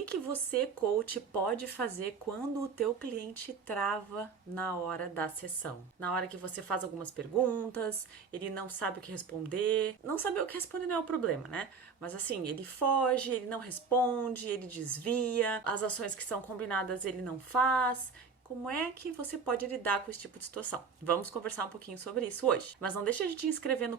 que você, coach, pode fazer quando o teu cliente trava na hora da sessão? Na hora que você faz algumas perguntas, ele não sabe o que responder. Não saber o que responder não é o problema, né? Mas assim, ele foge, ele não responde, ele desvia, as ações que são combinadas ele não faz. Como é que você pode lidar com esse tipo de situação? Vamos conversar um pouquinho sobre isso hoje. Mas não deixa de te inscrever no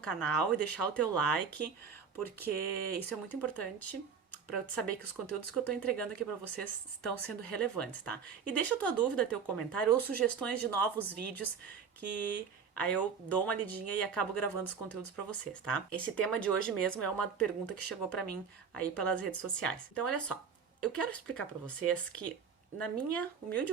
canal e deixar o teu like, porque isso é muito importante para eu saber que os conteúdos que eu estou entregando aqui para vocês estão sendo relevantes, tá? E deixa a tua dúvida, teu comentário ou sugestões de novos vídeos que aí eu dou uma lidinha e acabo gravando os conteúdos para vocês, tá? Esse tema de hoje mesmo é uma pergunta que chegou para mim aí pelas redes sociais. Então, olha só, eu quero explicar para vocês que, na minha humilde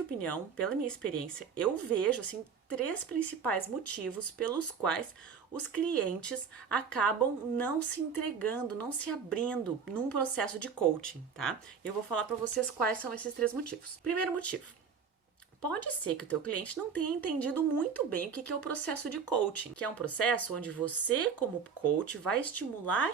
opinião, pela minha experiência, eu vejo assim 3 principais motivos pelos quais os clientes acabam não se entregando, não se abrindo num processo de coaching, tá? Eu vou falar para vocês quais são esses 3 motivos. Primeiro motivo: pode ser que o teu cliente não tenha entendido muito bem o que é o processo de coaching, que é um processo onde você, como coach, vai estimular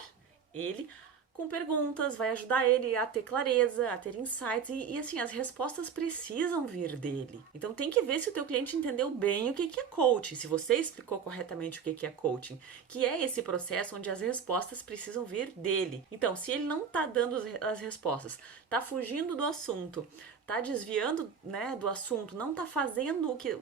ele com perguntas, vai ajudar ele a ter clareza, a ter insights e assim, as respostas precisam vir dele. Então tem que ver se o teu cliente entendeu bem o que é coaching, se você explicou corretamente o que é coaching, que é esse processo onde as respostas precisam vir dele. Então, se ele não tá dando as respostas, tá fugindo do assunto, tá desviando, né, do assunto, não tá fazendo o que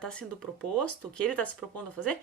tá sendo proposto, o que ele tá se propondo a fazer,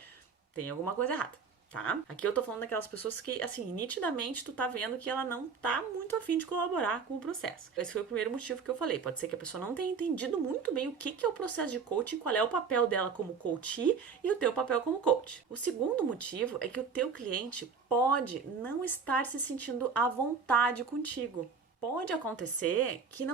tem alguma coisa errada. Tá? Aqui eu tô falando daquelas pessoas que, assim, nitidamente tu tá vendo que ela não tá muito afim de colaborar com o processo. Esse foi o primeiro motivo que eu falei. Pode ser que a pessoa não tenha entendido muito bem o que é o processo de coaching, qual é o papel dela como coachee e o teu papel como coach. O segundo motivo é que o teu cliente pode não estar se sentindo à vontade contigo. Pode acontecer que ele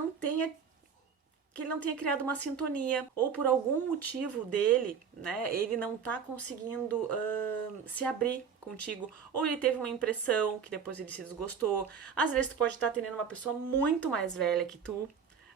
não tenha criado uma sintonia, ou por algum motivo dele, né, ele não tá conseguindo se abrir contigo, ou ele teve uma impressão que depois ele se desgostou. Às vezes tu pode estar atendendo uma pessoa muito mais velha que tu,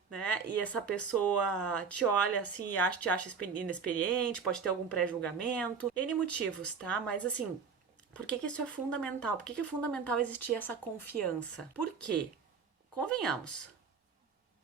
né, e essa pessoa te olha assim e te acha inexperiente, pode ter algum pré-julgamento, N motivos, tá? Mas assim, por que isso é fundamental? Por que é fundamental existir essa confiança? Por quê? Convenhamos,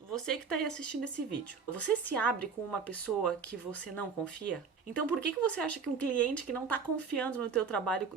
você que está aí assistindo esse vídeo, você se abre com uma pessoa que você não confia? Então por que você acha que um cliente que não está confiando no teu trabalho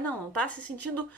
não está se sentindo,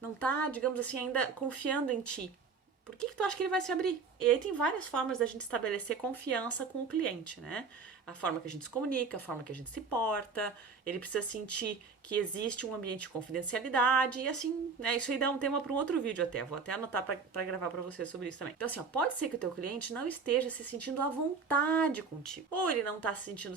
não está, digamos assim, ainda confiando em ti? Por que tu acha que ele vai se abrir? E aí tem várias formas da gente estabelecer confiança com o cliente, né? A forma que a gente se comunica, a forma que a gente se porta, ele precisa sentir que existe um ambiente de confidencialidade e assim, né? Isso aí dá um tema para um outro vídeo até, vou até anotar para gravar para vocês sobre isso também. Então assim, ó, pode ser que o teu cliente não esteja se sentindo à vontade contigo. Ou ele não tá sentindo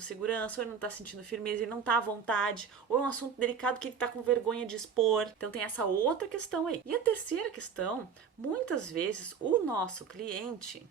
segurança, ou ele não tá sentindo firmeza, ele não tá à vontade, ou é um assunto delicado que ele tá com vergonha de expor. Então tem essa outra questão aí. E a terceira questão, muitas vezes o nosso cliente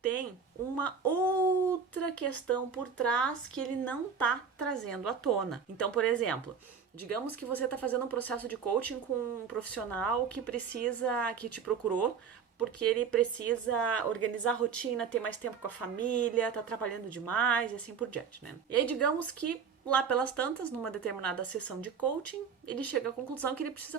tem uma outra questão por trás que ele não tá trazendo à tona. Então, por exemplo, digamos que você está fazendo um processo de coaching com um profissional que te procurou porque ele precisa organizar a rotina, ter mais tempo com a família, tá trabalhando demais e assim por diante, né? E aí, digamos que lá pelas tantas, numa determinada sessão de coaching, ele chega à conclusão que ele precisa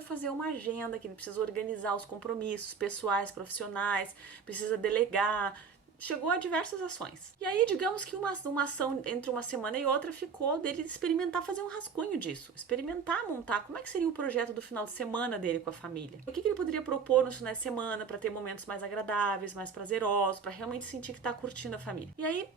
fazer uma agenda, que ele precisa organizar os compromissos pessoais, profissionais, precisa delegar. Chegou a diversas ações. E aí, digamos que uma ação entre uma semana e outra ficou dele experimentar fazer um rascunho disso. Experimentar montar como é que seria o projeto do final de semana dele com a família. O que ele poderia propor nos finais de semana para ter momentos mais agradáveis, mais prazerosos, para realmente sentir que está curtindo a família. E aí,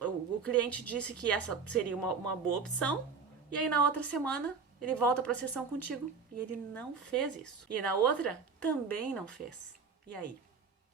o cliente disse que essa seria uma boa opção. E aí, na outra semana, ele volta para a sessão contigo e ele não fez isso. E na outra, também não fez. E aí?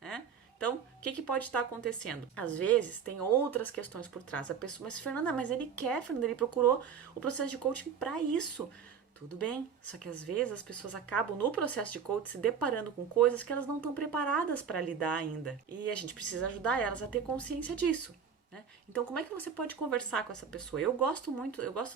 Né? Então, o que pode estar acontecendo? Às vezes, tem outras questões por trás. A pessoa, mas Fernanda, ele procurou o processo de coaching para isso. Tudo bem, só que às vezes as pessoas acabam no processo de coaching se deparando com coisas que elas não estão preparadas para lidar ainda. E a gente precisa ajudar elas a ter consciência disso. Né? Então, como é que você pode conversar com essa pessoa? Eu gosto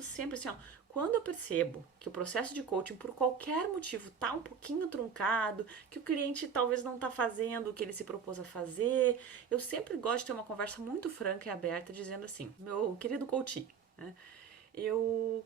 sempre assim, ó, quando eu percebo que o processo de coaching, por qualquer motivo, tá um pouquinho truncado, que o cliente talvez não tá fazendo o que ele se propôs a fazer, eu sempre gosto de ter uma conversa muito franca e aberta, dizendo assim, meu querido coach, né?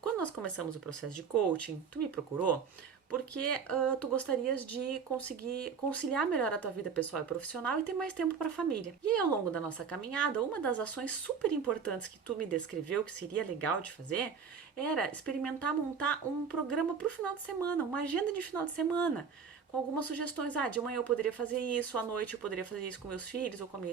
Quando nós começamos o processo de coaching, tu me procurou porque tu gostarias de conseguir conciliar melhor a tua vida pessoal e profissional e ter mais tempo para a família. E aí, ao longo da nossa caminhada, uma das ações super importantes que tu me descreveu que seria legal de fazer era experimentar montar um programa para o final de semana, uma agenda de final de semana, com algumas sugestões. De manhã eu poderia fazer isso, à noite eu poderia fazer isso com meus filhos ou com a minha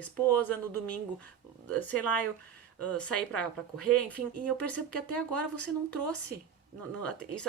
esposa, no domingo, sei lá, eu sair para correr, enfim. E eu percebo que até agora você não trouxe.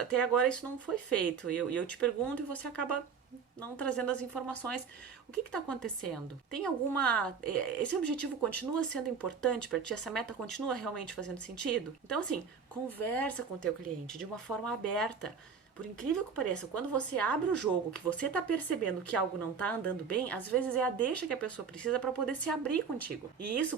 Até agora isso não foi feito. E eu te pergunto e você acaba não trazendo as informações. O que está acontecendo? Tem alguma... Esse objetivo continua sendo importante para ti? Essa meta continua realmente fazendo sentido? Então, assim, conversa com o teu cliente de uma forma aberta. Por incrível que pareça, quando você abre o jogo, que você está percebendo que algo não está andando bem, às vezes é a deixa que a pessoa precisa para poder se abrir contigo. E isso,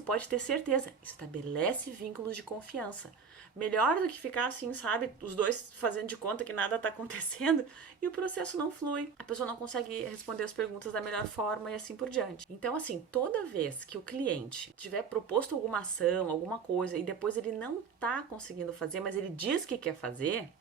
pode ter certeza, estabelece vínculos de confiança. Melhor do que ficar assim, sabe, os dois fazendo de conta que nada está acontecendo e o processo não flui. A pessoa não consegue responder as perguntas da melhor forma e assim por diante. Então, assim, toda vez que o cliente tiver proposto alguma ação, alguma coisa e depois ele não está conseguindo fazer, mas ele diz que quer fazer,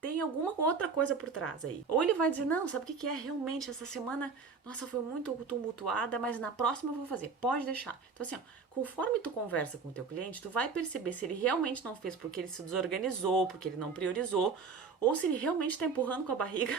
tem alguma outra coisa por trás aí. Ou ele vai dizer, não, sabe o que é? Realmente, essa semana, nossa, foi muito tumultuada, mas na próxima eu vou fazer. Pode deixar. Então, assim, ó, conforme tu conversa com o teu cliente, tu vai perceber se ele realmente não fez porque ele se desorganizou, porque ele não priorizou, ou se ele realmente está empurrando com a barriga,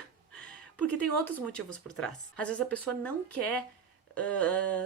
porque tem outros motivos por trás. Às vezes a pessoa não quer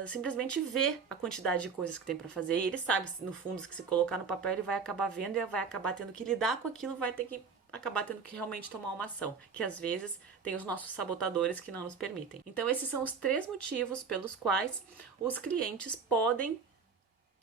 simplesmente ver a quantidade de coisas que tem para fazer, e ele sabe, no fundo, que se colocar no papel ele vai acabar vendo e vai acabar tendo que lidar com aquilo, vai ter que acabar tendo que realmente tomar uma ação, que às vezes tem os nossos sabotadores que não nos permitem. Então esses são os 3 motivos pelos quais os clientes podem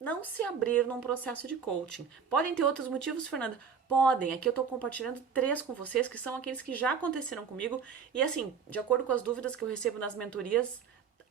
não se abrir num processo de coaching. Podem ter outros motivos, Fernanda? Podem. Aqui eu tô compartilhando 3 com vocês, que são aqueles que já aconteceram comigo, e assim, de acordo com as dúvidas que eu recebo nas mentorias,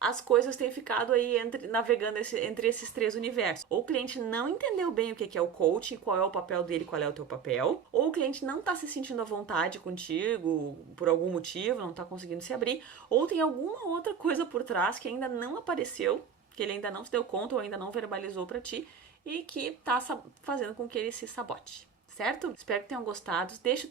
as coisas têm ficado aí navegando entre esses 3 universos. Ou o cliente não entendeu bem o que é o coaching, qual é o papel dele, qual é o teu papel. Ou o cliente não está se sentindo à vontade contigo por algum motivo, não está conseguindo se abrir. Ou tem alguma outra coisa por trás que ainda não apareceu, que ele ainda não se deu conta ou ainda não verbalizou para ti e que está fazendo com que ele se sabote. Certo? Espero que tenham gostado. Deixa o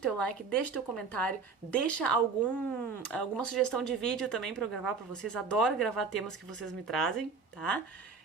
teu like, deixa o teu comentário, deixa alguma sugestão de vídeo também para eu gravar para vocês. Adoro gravar temas que vocês me trazem, tá?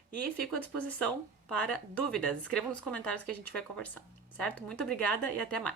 E fico à disposição para dúvidas. Escrevam nos comentários que a gente vai conversar, certo? Muito obrigada e até mais.